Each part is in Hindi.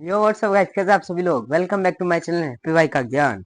यो व्हाट्सअप गाइस, कैसे आप सभी लोग। Welcome back to my channel Happy भाई का ज्ञान।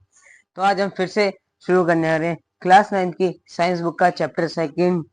तो आज हम फिर से शुरू करने वाले हैं क्लास 9 की साइंस बुक का chapter second,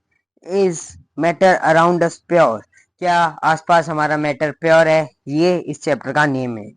is matter around us pure. क्या आसपास हमारा मैटर प्योर है, ये इस चैप्टर का नेम है।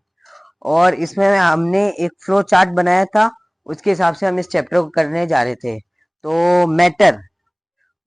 और इसमें हमने एक फ्लो चार्ट बनाया था, उसके हिसाब से हम इस चैप्टर को करने जा रहे थे। तो मैटर,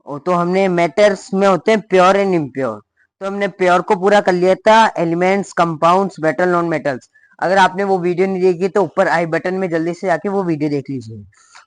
तो हमने मैटर्स में होते हैं प्योर एंड इम्प्योर। तो हमने प्योर को पूरा कर लिया था, elements, compounds, metal, non metals. अगर आपने वो वीडियो नहीं देखी तो ऊपर आई बटन में जल्दी से जाके वो वीडियो देख लीजिए।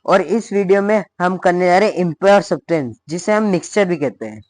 और इस वीडियो में हम करने जा रहे हैं इम्प्योर सब्सटेंस, जिसे हम मिक्सचर भी कहते हैं।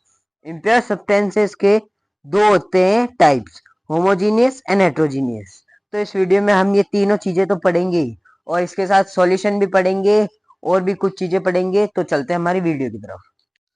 इम्प्योर सब्सटेंसेस के दो होते हैं टाइप्स, होमोजीनियस एंड हेट्रोजीनियस। तो इस वीडियो में हम ये तीनों चीजें तो पढ़ेंगे ही, और इसके साथ सॉल्यूशन भी पढ़ेंगे और भी कुछ चीजें पढ़ेंगे। तो चलते हैं हमारी वीडियो की तरफ।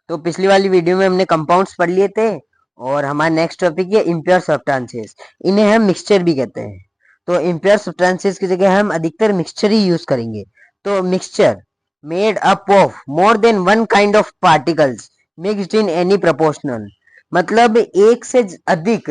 तो पिछली वाली वीडियो में हमने कंपाउंड्स पढ़ लिए थे, और हमारा नेक्स्ट टॉपिक है इम्प्योर सब्सटेंसेस। इन्हें हम मिक्सचर भी कहते हैं। तो इम्प्योर सब्सटेंसेस की जगह हम अधिकतर मिक्सचर ही यूज करेंगे। तो mixture made up of more than one kind of particles mixed in any proportional. मतलब एक से अधिक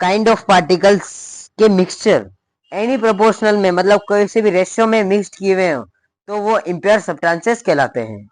काइंड ऑफ पार्टिकल्स के मिक्सचर एनी प्रोपोर्शनल में, मतलब कोई से भी रेशियो में मिक्स्ड किए हुए हो, तो वो इम्प्योर सब्सटेंसेस कहलाते हैं।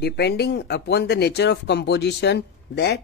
Depending upon the nature of composition that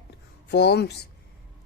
forms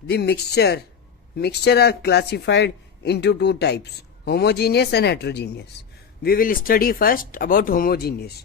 the mixture are classified into two types, homogeneous and heterogeneous. We will study first about homogeneous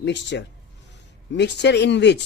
mixture in which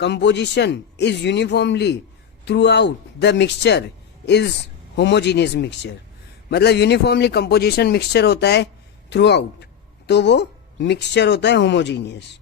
composition is uniformly throughout the mixture is homogeneous mixture. मतलब यूनिफॉर्मली कंपोजिशन मिक्सचर होता है थ्रू आउट, तो वो मिक्सचर होता है होमोजीनियस।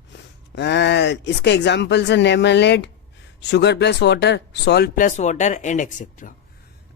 इसका एग्जाम्पल्स है namely, sugar plus water, salt plus water and etcetera.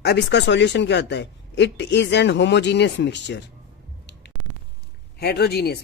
अब इसका सॉल्यूशन क्या होता है? It is an homogeneous mixture. Heterogeneous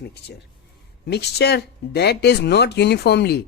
mixture that is not uniformly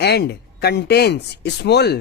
and contains small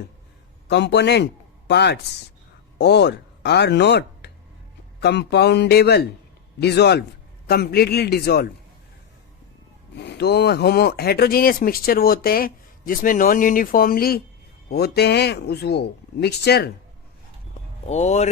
component parts और are not compoundable, completely dissolve. तो हेट्रोजीनियस मिक्सचर वो होते हैं जिसमें नॉन यूनिफॉर्मली होते हैं उस वो मिक्सचर, और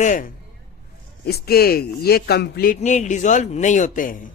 इसके ये कंप्लीटली डिसॉल्व नहीं होते हैं।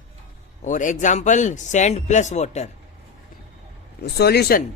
और example sand plus water. Solution,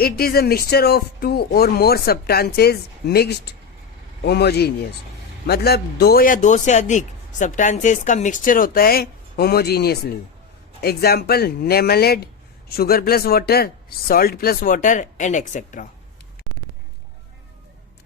it is a mixture of two और मोर सब्सटेंसेस मिक्स्ड होमोजीनियस। मतलब दो या दो से अधिक सब्सटेंसेस का मिक्सचर होता है homogeneously. Example namely, sugar plus water, salt plus water and etcetera.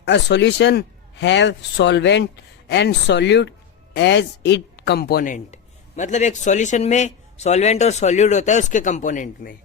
A solution have solvent and solute as it component. मतलब एक सॉल्यूशन में सॉल्वेंट और सॉल्यूट होता है उसके कंपोनेंट में।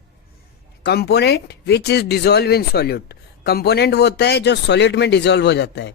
Component which is dissolve in solute. Component वो होता है जो सॉल्यूट में डिसॉल्व हो जाता है।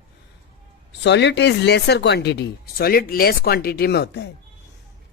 Solute is lesser quantity, solute less quantity में होता है।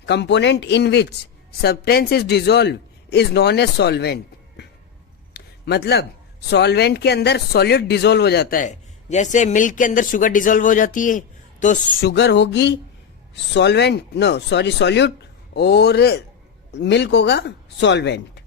Component in which substance is dissolve is known as solvent. मतलब सॉल्वेंट के अंदर सॉल्यूट डिसॉल्व हो जाता है। जैसे मिल्क के अंदर शुगर डिसॉल्व हो जाती है, तो शुगर होगी सॉल्यूट, और मिल्क होगा solvent.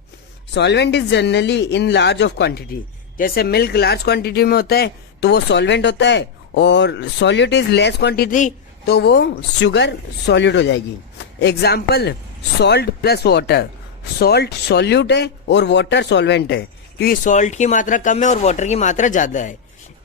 Solvent is generally in large of quantity. जैसे मिल्क लार्ज क्वांटिटी में होता है तो वो सॉल्वेंट होता है, और सॉल्यूट इज लेस क्वांटिटी तो वो शुगर सॉल्यूट हो जाएगी। Example salt plus water. Salt solute है और वाटर सॉल्वेंट है, क्योंकि सॉल्ट की मात्रा कम है और वाटर की मात्रा ज्यादा है।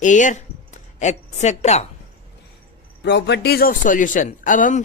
Air etcetera. Properties of solution. अब हम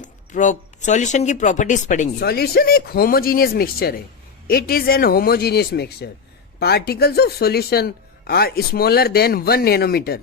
सॉल्यूशन की प्रॉपर्टीज पढ़ेंगे। सॉल्यूशन एक होमोजीनियस मिक्सचर है। It is an homogeneous mixture. Particles of solution are smaller than 1 nanometre.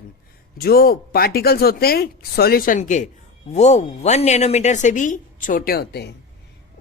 जो पार्टिकल्स होते हैं सॉल्यूशन के वो 1 नैनोमीटर से भी छोटे होते हैं,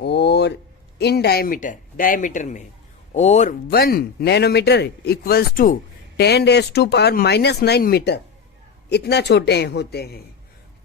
और इन डायमीटर में, और 1 नैनोमीटर इक्वल्स टू 10⁻⁻⁹ मीटर, इतना छोटे होते हैं।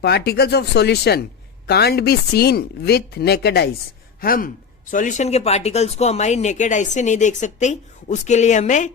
Particles of solution can't be seen with naked eyes. हम सॉल्यूशन के पार्टिकल्स को हमारी नेकेड आइज से नहीं देख सकते, उसके लिए हमें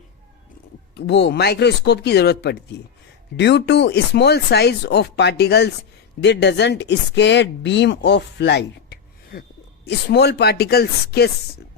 वो माइक्रोस्कोप की जरूरत पड़ती है। Due to small size of particles they doesn't scatter beam of light. Small particles के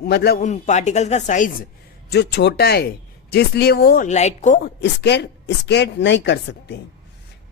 मतलब उन पार्टिकल्स का साइज जो छोटा है, जिसलिए वो लाइट को स्केयर नहीं कर सकते।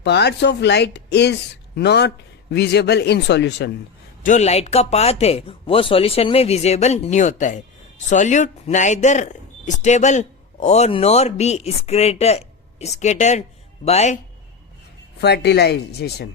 Parts of light is not visible in solution. जो लाइट का पाथ है वो सॉल्यूशन में विजिबल नहीं होता है। सॉल्यूट नाइदर स्टेबल और nor be scattered by filtration.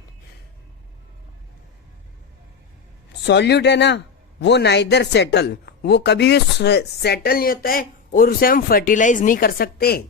Solute है ना, वो नाइदर सेटल, वो कभी भी सेटल नहीं होता है और उसे हम फर्टिलाइज नहीं कर सकते।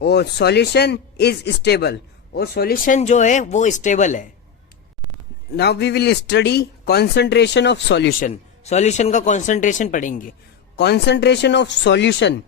और सॉल्यूशन इज स्टेबल, और सॉल्यूशन जो है वो स्टेबल है। Now we will study concentration of solution. Solution का कॉन्सेंट्रेशन पढ़ेंगे। Concentration of solution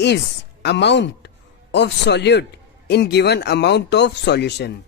is amount of solute in given amount of solution.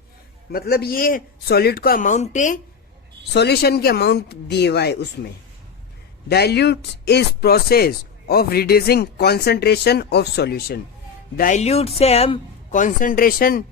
मतलब ये सॉल्यूट का अमाउंट है, सॉल्यूशन के अमाउंट दिए हुआ है उसमें। Dilute is process of reducing concentration of solution. Dilute से हम कॉन्सेंट्रेशन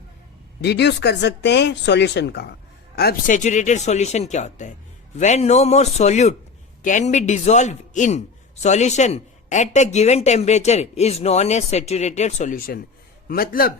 रिड्यूस कर सकते हैं सॉल्यूशन का। अब सैचुरेटेड सॉल्यूशन क्या होता है? When no more solute can be dissolve in solution at a given temperature is known as saturated solution. मतलब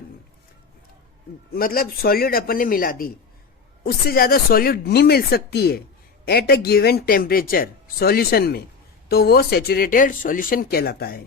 सॉल्यूट अपन ने मिला दी, उससे ज्यादा सॉल्यूट नहीं मिल सकती है eight a given temperature solution में, तो वो सैचुरेटेड सॉल्यूशन कहलाता है।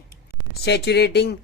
सैचुरेटिंग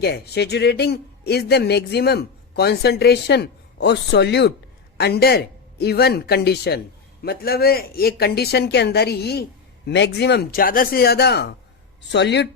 क्या है? Saturating is the maximum concentration of solute under even condition. मतलब एक कंडीशन के अंदर ही मैक्सिमम ज्यादा से ज्यादा सॉल्यूट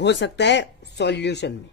हो सकता है सॉल्यूशन में।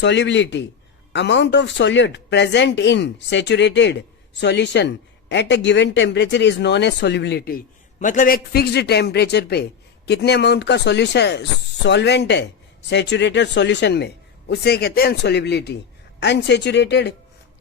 Solubility amount of solute present in saturated solution at a given temperature is known as solubility. मतलब एक फिक्स्ड टेम्परेचर पे कितने अमाउंट का सॉल्यूशन सॉल्वेंट है सैचुरेटेड सॉल्यूशन में, उसे कहते हैं solubility. Unsaturated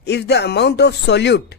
if the amount of solute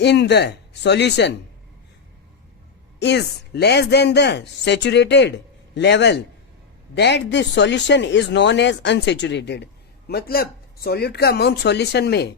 in the solution is less than the saturated level, that the solution is known as unsaturated। मतलब सॉल्यूट का अमाउंट सॉल्यूशन में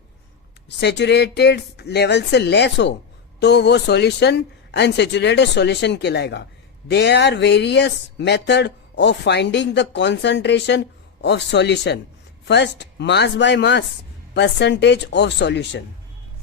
सैचुरेटेड लेवल से लेस हो तो वो सॉल्यूशन अनसैचुरेटेड सॉल्यूशन कहलाएगा। There are various method of finding the concentration of solution. First, mass by mass percentage of solution.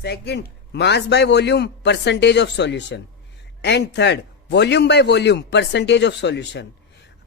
Second, mass by volume percentage of solution. And third, volume by volume percentage of solution.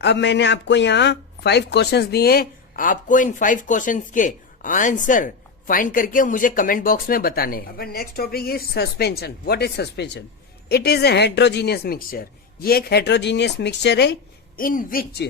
अब मैंने आपको यहाँ 5 क्वेश्चंस दिए, आपको इन 5 क्वेश्चंस के आंसर फाइंड करके मुझे कमेंट बॉक्स में बताने हैं। अब next topic is suspension. What is suspension? It is a heterogeneous mixture. ये एक हेट्रोजीनियस मिक्सचर है in which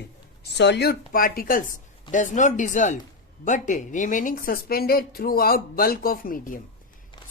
solute particles does not dissolve but remaining suspended throughout bulk of medium.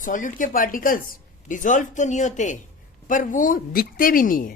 Solute के पार्टिकल्स डिजॉल्व तो नहीं होते पर वो दिखते भी नहीं है।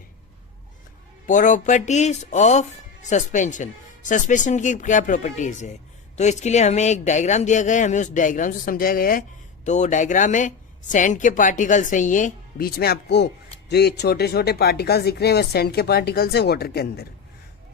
Properties of suspension. सस्पेंशन की क्या प्रॉपर्टीज है? तो इसके लिए हमें एक डायग्राम दिया गया है, हमें उस डायग्राम से समझाया गया है। तो डायग्राम में सैंड के पार्टिकल्स हैं, ये बीच में आपको जो ये छोटे छोटे पार्टिकल्स दिख रहे हैं वो सैंड के पार्टिकल्स है वाटर के अंदर।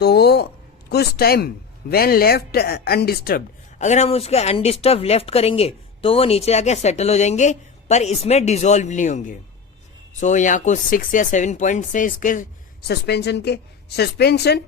तो वो कुछ टाइम व्हेन लेफ्ट अनडिस्टर्ब्ड, अगर हम उसके अनडिस्टर्ब लेफ्ट करेंगे तो वो नीचे जाके सेटल हो जाएंगे पर इसमें डिसॉल्व नहीं होंगे। सो यहाँ कुछ 6 या 7 पॉइंट्स हैं इसके सस्पेंशन के। Suspension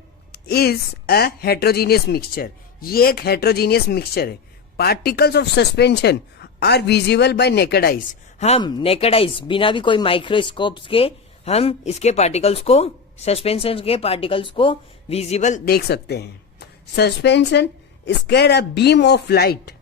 is a heterogeneous mixture. ये एक हेट्रोजीनियस मिक्सचर है। Particles of suspension are visible by naked eyes. हम नेकेड आइज बिना भी कोई माइक्रोस्कोप्स के हम इसके पार्टिकल्स को, सस्पेंशन के पार्टिकल्स को विजिबल देख सकते हैं। Suspension square a beam of light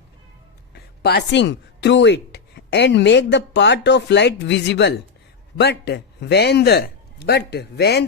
passing through it and make the part of light visible, but when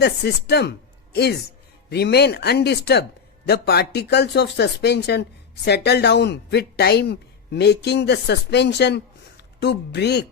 the system is remain undisturbed, the particles of suspension settle down with time, making the suspension to break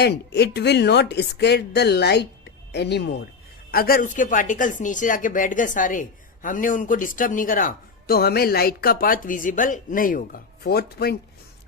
and it will not scare the light anymore। अगर उसके पार्टिकल्स नीचे जाके बैठ गए सारे, हमने उनको डिस्टर्ब नहीं करा तो हमें लाइट का पाथ विजिबल नहीं होगा। Fourth point,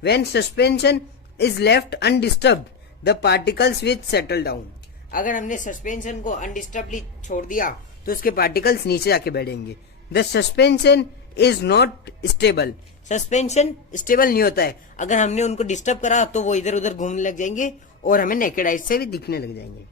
when suspension is left undisturbed the particles will settle down। अगर हमने सस्पेंशन को अनडिस्टर्बली छोड़ दिया तो उसके पार्टिकल्स नीचे जाके बैठेंगे। the suspension is not stable। Suspension stable नहीं होता है, अगर हमने उनको डिस्टर्ब करा तो वो इधर उधर घूमने लग जाएंगे और हमें नेकेड आइज से भी दिखने लग जाएंगे।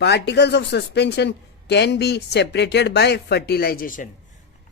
Particles of suspension can be separated by filtration.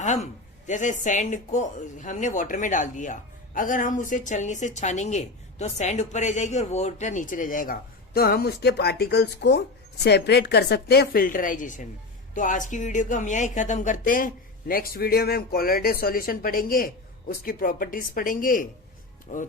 हम जैसे सैंड को हमने वाटर में डाल दिया, अगर हम उसे छलनी से छानेंगे तो सैंड ऊपर रह जाएगी और वाटर नीचे रह जाएगा, तो हम उसके पार्टिकल्स को सेपरेट कर सकते हैं फिल्टराइजेशन। तो आज की वीडियो को हम यहीं खत्म करते हैं। नेक्स्ट वीडियो में हम कोलोइडल सॉल्यूशन पढ़ेंगे, उसकी प्रॉपर्टीज पढ़ेंगे।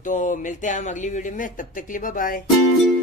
तो मिलते हैं हम अगली वीडियो में, तब तक के लिए बाय बाय।